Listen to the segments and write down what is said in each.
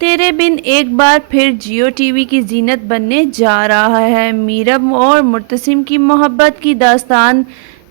تیرے بن ایک بار پھر جیو ٹی وی کی زینت بننے جا رہا ہے۔ میرب اور مرتسم کی محبت کی داستان،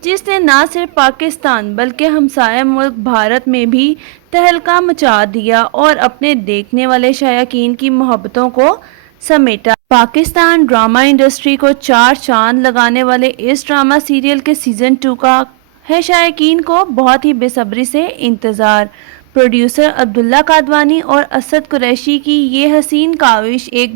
جس نے نہ صرف پاکستان بلکہ ہمسایہ ملک بھارت میں بھی تہلکہ مچا دیا اور اپنے دیکھنے والے شائقین کی محبتوں کو سمیٹا۔ پاکستان ڈرامہ انڈسٹری کو چار چاند لگانے والے اس ڈرامہ سیریل کے سیزن 2 کا ہے شائقین کو بہت ہی بے صبری سے انتظار۔ پروڈیوسر عبداللہ قادوانی اور اسد قریشی کی یہ حسین کاوش ایک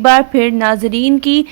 بار پھر ناظرین کی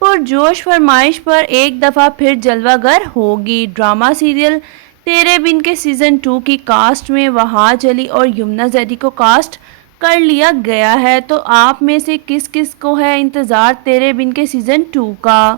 پرجوش فرمائش پر ایک دفعہ پھر جلوہ گر ہوگی۔ ڈرامہ سیریل تیرے بن کے سیزن 2 کی کاسٹ میں وہاج علی اور یمنا زیدی کو کاسٹ کر لیا گیا ہے، تو آپ میں سے کس کس کو ہے انتظار تیرے بن کے سیزن 2 کا؟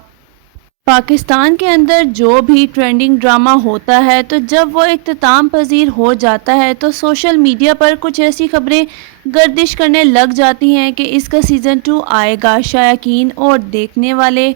پاکستان کے اندر جو بھی ٹرینڈنگ ڈرامہ ہوتا ہے تو جب وہ اختتام پذیر ہو جاتا ہے تو سوشل میڈیا پر کچھ ایسی خبریں گردش کرنے لگ جاتی ہیں کہ اس کا سیزن 2 آئے گا۔ شائقین اور دیکھنے والے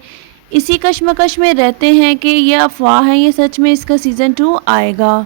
اسی کشمکش میں رہتے ہیں کہ یہ افواہ ہے یا سچ میں اس کا سیزن 2 آئے گا۔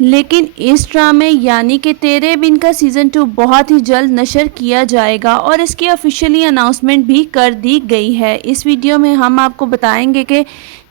لیکن اس ڈرامے یعنی کہ تیرے بن کا سیزن 2 بہت ہی جلد نشر کیا جائے گا اور اس کی آفیشیلی اناؤنسمنٹ بھی کر دی گئی ہے۔ اس ویڈیو میں ہم آپ کو بتائیں گے کہ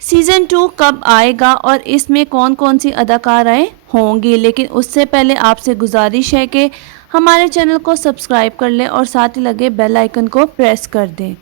سیزن 2 کب آئے گا اور اس میں کون کون سی اداکارائیں ہوں گی، لیکن اس سے پہلے آپ سے گزارش ہے کہ ہمارے چینل کو سبسکرائب کر لیں اور ساتھ ہی لگے بیل آئیکن کو پریس کر دیں۔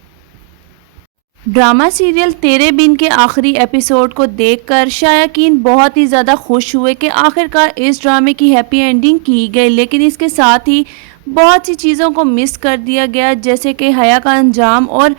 ڈرامہ سیریل تیرے بن کے آخری ایپیسوڈ کو دیکھ کر شائقین بہت ہی زیادہ خوش ہوئے کہ آخرکار اس ڈرامے کی ہیپی اینڈنگ کی گئی، لیکن اس کے ساتھ ہی بہت سی چیزوں کو مس کر دیا گیا، جیسے کہ حیا کا انجام اور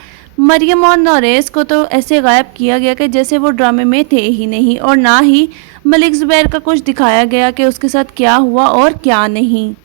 مریم اور نوریز کو تو ایسے غائب کیا گیا کہ جیسے وہ ڈرامے میں تھے ہی نہیں، اور نہ ہی ملک زبیر کا کچھ دکھایا گیا کہ اس کے ساتھ کیا ہوا اور کیا نہیں۔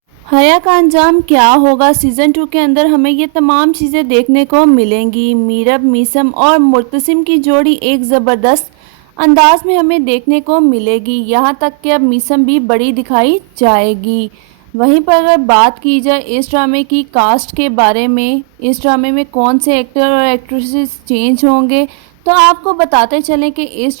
حیا کا انجام کیا ہوگا سیزن 2 کے اندر ہمیں یہ تمام چیزیں دیکھنے کو ملیں گی۔ میرب میثم اور مرتسم کی جوڑی ایک زبردست انداز میں ہمیں دیکھنے کو ملے گی، یہاں تک کہ اب میثم بھی بڑی دکھائی جائے گی۔ وہیں پر اگر بات کی جائے اس ڈرامے کی کاسٹ کے بارے میں، اس ڈرامے میں کون سے ایکٹر اور ایکٹریسز چینج ہوں گے، تو آپ کو بتاتے چلیں کہ اس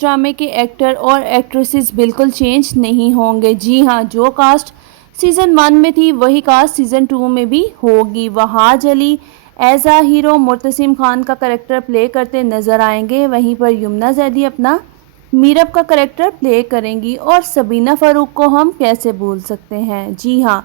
ڈرامے کے ایکٹر اور ایکٹریسز بالکل چینج نہیں ہوں گے۔ جی ہاں، جو کاسٹ سیزن 1 میں تھی وہی کاسٹ سیزن 2 میں بھی ہوگی۔ وہاج علی ایز اے ہیرو مرتسم خان کا کریکٹر پلے کرتے نظر آئیں گے، وہیں پر یمنا زیدی اپنا میرب کا کریکٹر پلے کریں گی، اور سبینہ فاروق کو ہم کیسے بھول سکتے ہیں۔ جی ہاں،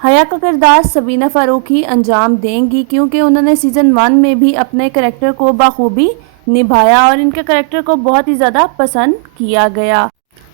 حیا کا کردار سبینہ فاروق ہی انجام دیں گی، کیونکہ انہوں نے سیزن 1 میں بھی اپنے کریکٹر کو بخوبی نبھایا اور ان کے کریکٹر کو بہت ہی زیادہ پسند کیا گیا۔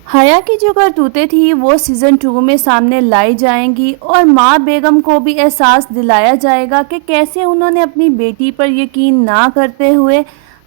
حیا کی جو کرتوتیں تھیں وہ سیزن 2 میں سامنے لائی جائیں گی، اور ماں بیگم کو بھی احساس دلایا جائے گا کہ کیسے انہوں نے اپنی بیٹی پر یقین نہ کرتے ہوئے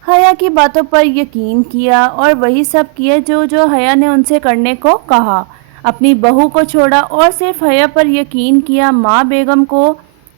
حیا کی باتوں پر یقین کیا، اور وہی سب کیا جو حیا نے ان سے کرنے کو کہا۔ اپنی بہو کو چھوڑا اور صرف حیا پر یقین کیا۔ ماں بیگم کو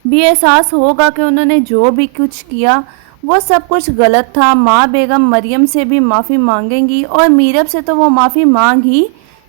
بھی احساس ہوگا کہ انہوں نے جو بھی کچھ کیا وہ سب کچھ غلط تھا۔ ماں بیگم مریم سے بھی معافی مانگیں گی، اور میرب سے تو وہ معافی مانگ ہی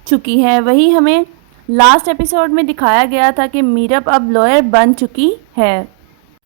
چکی ہے۔ وہی ہمیں لاسٹ ایپیسوڈ میں دکھایا گیا تھا کہ میرب اب لائر بن چکی ہے۔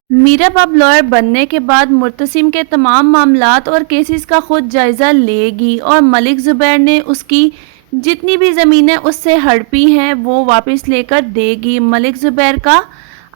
میرب اب لائر بننے کے بعد مرتسم کے تمام معاملات اور کیسز کا خود جائزہ لے گی، اور ملک زبیر نے اس کی جتنی بھی زمینیں اس سے ہڑپی ہیں وہ واپس لے کر دے گی۔ ملک زبیر کا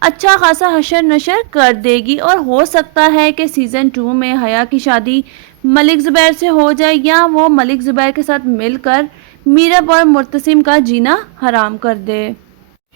اچھا خاصا حشر نشر کر دے گی، اور ہو سکتا ہے کہ سیزن 2 میں حیا کی شادی ملک زبیر سے ہو جائے، یا وہ ملک زبیر کے ساتھ مل کر میرب اور مرتسم کا جینا حرام کر دے۔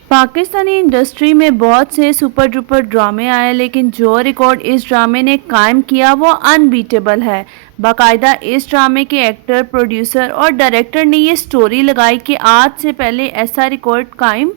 پاکستانی انڈسٹری میں بہت سے سپر ڈوپر ڈرامے آئے، لیکن جو ریکارڈ اس ڈرامے نے قائم کیا وہ انبیٹیبل ہے۔ باقاعدہ اس ڈرامے کے ایکٹر، پروڈیوسر اور ڈائریکٹر نے یہ سٹوری لگائی کہ آج سے پہلے ایسا ریکارڈ قائم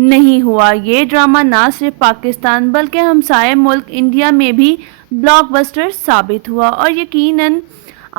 نہیں ہوا۔ یہ ڈرامہ نہ صرف پاکستان بلکہ ہمسائے ملک انڈیا میں بھی بلاک بسٹر ثابت ہوا، اور یقیناً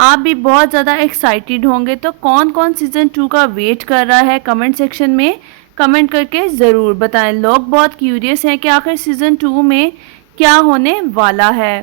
آپ بھی بہت زیادہ ایکسائٹیڈ ہوں گے۔ تو کون کون سیزن 2 کا ویٹ کر رہا ہے کمنٹ سیکشن میں کمنٹ کر کے ضرور بتائیں۔ لوگ بہت کیوریس ہیں کہ آخر سیزن 2 میں کیا ہونے والا ہے۔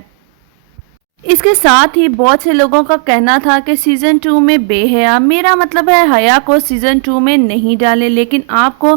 اس کے ساتھ ہی بہت سے لوگوں کا کہنا تھا کہ سیزن 2 میں بے حیا، میرا مطلب ہے حیا کو سیزن 2 میں نہیں ڈالے، لیکن آپ کو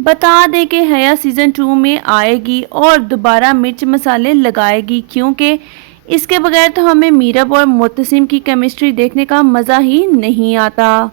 بتا دیں کہ حیا سیزن 2 میں آئے گی اور دوبارہ مرچ مسالے لگائے گی، کیونکہ اس کے بغیر تو ہمیں میرب اور مرتسم کی کیمسٹری دیکھنے کا مزہ ہی نہیں آتا۔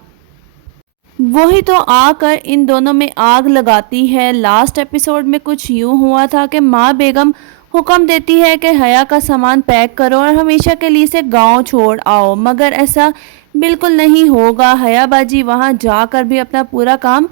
وہی تو آ کر ان دونوں میں آگ لگاتی ہے۔ لاسٹ ایپیسوڈ میں کچھ یوں ہوا تھا کہ ماں بیگم حکم دیتی ہے کہ حیا کا سامان پیک کرو اور ہمیشہ کے لیے اسے گاؤں چھوڑ آؤ، مگر ایسا بالکل نہیں ہوگا۔ حیا باجی وہاں جا کر بھی اپنا پورا کام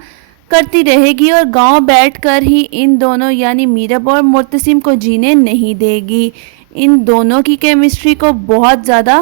کرتی رہے گی اور گاؤں بیٹھ کر ہی ان دونوں یعنی میرب اور مرتسم کو جینے نہیں دے گی۔ ان دونوں کی کیمسٹری کو بہت زیادہ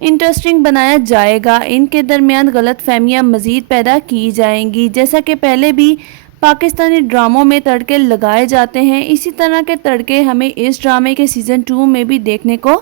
انٹرسٹنگ بنایا جائے گا، ان کے درمیان غلط فہمیاں مزید پیدا کی جائیں گی۔ جیسا کہ پہلے بھی پاکستانی ڈراموں میں تڑکے لگائے جاتے ہیں، اسی طرح کے تڑکے ہمیں اس ڈرامے کے سیزن 2 میں بھی دیکھنے کو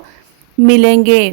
ملیں گے۔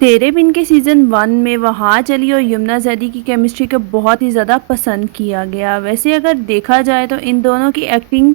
تیرے بن کے سیزن 1 میں وہاج علی اور یمنا زیدی کی کیمسٹری کو بہت ہی زیادہ پسند کیا گیا۔ ویسے اگر دیکھا جائے تو ان دونوں کی ایکٹنگ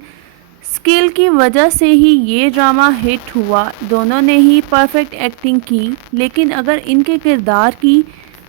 سکل کی وجہ سے ہی یہ ڈرامہ ہٹ ہوا، دونوں نے ہی پرفیکٹ ایکٹنگ کی۔ لیکن اگر ان کے کردار کی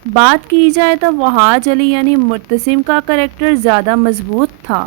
بات کی جائے تو وہاج علی یعنی مرتسم کا کریکٹر زیادہ مضبوط تھا،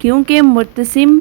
کیونکہ مرتسم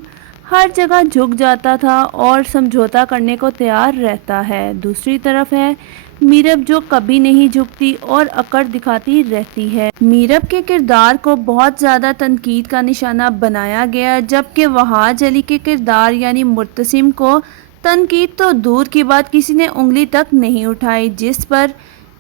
ہر جگہ جھک جاتا تھا اور سمجھوتا کرنے کو تیار رہتا ہے۔ دوسری طرف ہے میرب جو کبھی نہیں جھکتی اور اکڑ دکھاتی رہتی ہے۔ میرب کے کردار کو بہت زیادہ تنقید کا نشانہ بنایا گیا، جبکہ وہاج علی کے کردار یعنی مرتسم کو تنقید تو دور کی بات کسی نے انگلی تک نہیں اٹھائی، جس پر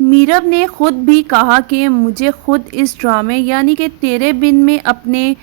میرب نے خود بھی کہا کہ مجھے خود اس ڈرامے یعنی کہ تیرے بن میں اپنے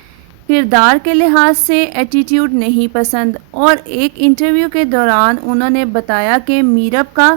کردار کے لحاظ سے ایٹیٹیوڈ نہیں پسند، اور ایک انٹرویو کے دوران انہوں نے بتایا کہ میرب کا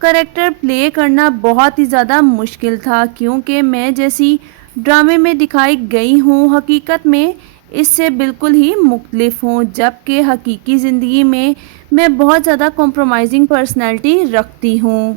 کریکٹر پلے کرنا بہت ہی زیادہ مشکل تھا، کیونکہ میں جیسی ڈرامے میں دکھائی گئی ہوں حقیقت میں اس سے بالکل ہی مختلف ہوں، جبکہ حقیقی زندگی میں بہت زیادہ کمپرومائزنگ پرسنالٹی رکھتی ہوں۔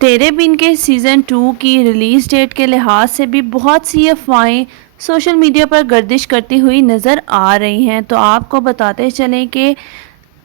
تیرے بن کے سیزن 2 کی ریلیز ڈیٹ کے لحاظ سے بھی بہت سی افواہیں سوشل میڈیا پر گردش کرتی ہوئی نظر آ رہی ہیں، تو آپ کو بتاتے چلیں کہ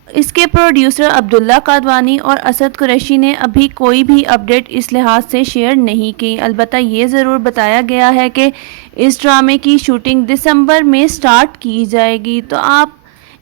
اس کے پروڈیوسر عبداللہ قادوانی اور اسد قریشی نے ابھی کوئی بھی اپڈیٹ اس لحاظ سے شیئر نہیں کی۔ البتہ یہ ضرور بتایا گیا ہے کہ اس ڈرامے کی شوٹنگ دسمبر میں سٹارٹ کی جائے گی، تو آپ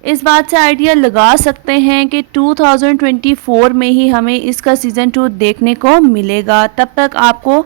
اس بات سے آئیڈیا لگا سکتے ہیں کہ 2024 میں ہی ہمیں اس کا سیزن 2 دیکھنے کو ملے گا۔ تب تک آپ کو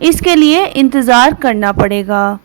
اس کے لیے انتظار کرنا پڑے گا۔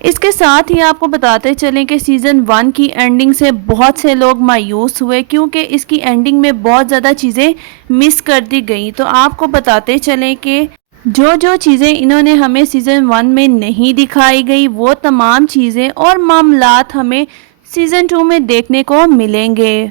اس کے ساتھ ہی آپ کو بتاتے چلیں کہ سیزن 1 کی اینڈنگ سے بہت سے لوگ مایوس ہوئے، کیونکہ اس کی اینڈنگ میں بہت زیادہ چیزیں مس کر دی گئیں۔ تو آپ کو بتاتے چلیں کہ جو چیزیں انہوں نے ہمیں سیزن 1 میں نہیں دکھائی گئی، وہ تمام چیزیں اور معاملات ہمیں سیزن 2 میں دیکھنے کو ملیں گے۔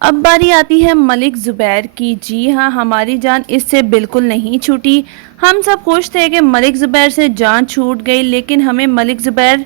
اب باری آتی ہے ملک زبیر کی۔ جی ہاں، ہماری جان اس سے بالکل نہیں چھوٹی۔ ہم سب خوش تھے کہ ملک زبیر سے جان چھوٹ گئی، لیکن ہمیں ملک زبیر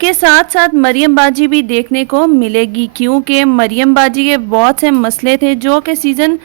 کے ساتھ ساتھ مریم باجی بھی دیکھنے کو ملے گی، کیونکہ مریم باجی کے بہت سے مسئلے تھے جو کہ سیزن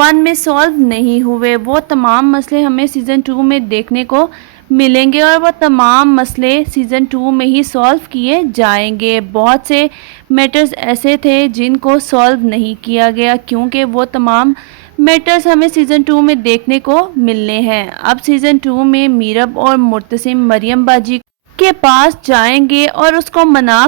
1 میں سالو نہیں ہوئے۔ وہ تمام مسئلے ہمیں سیزن 2 میں دیکھنے کو ملیں گے اور وہ تمام مسئلے سیزن 2 میں ہی سالو کیے جائیں گے۔ بہت سے میٹرز ایسے تھے جن کو سالو نہیں کیا گیا، کیونکہ وہ تمام میٹرز ہمیں سیزن 2 میں دیکھنے کو ملنے ہیں۔ اب سیزن 2 میں میرب اور مرتسم مریم باجی کے پاس جائیں گے اور اس کو منا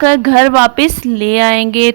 کر گھر واپس لے آئیں گے۔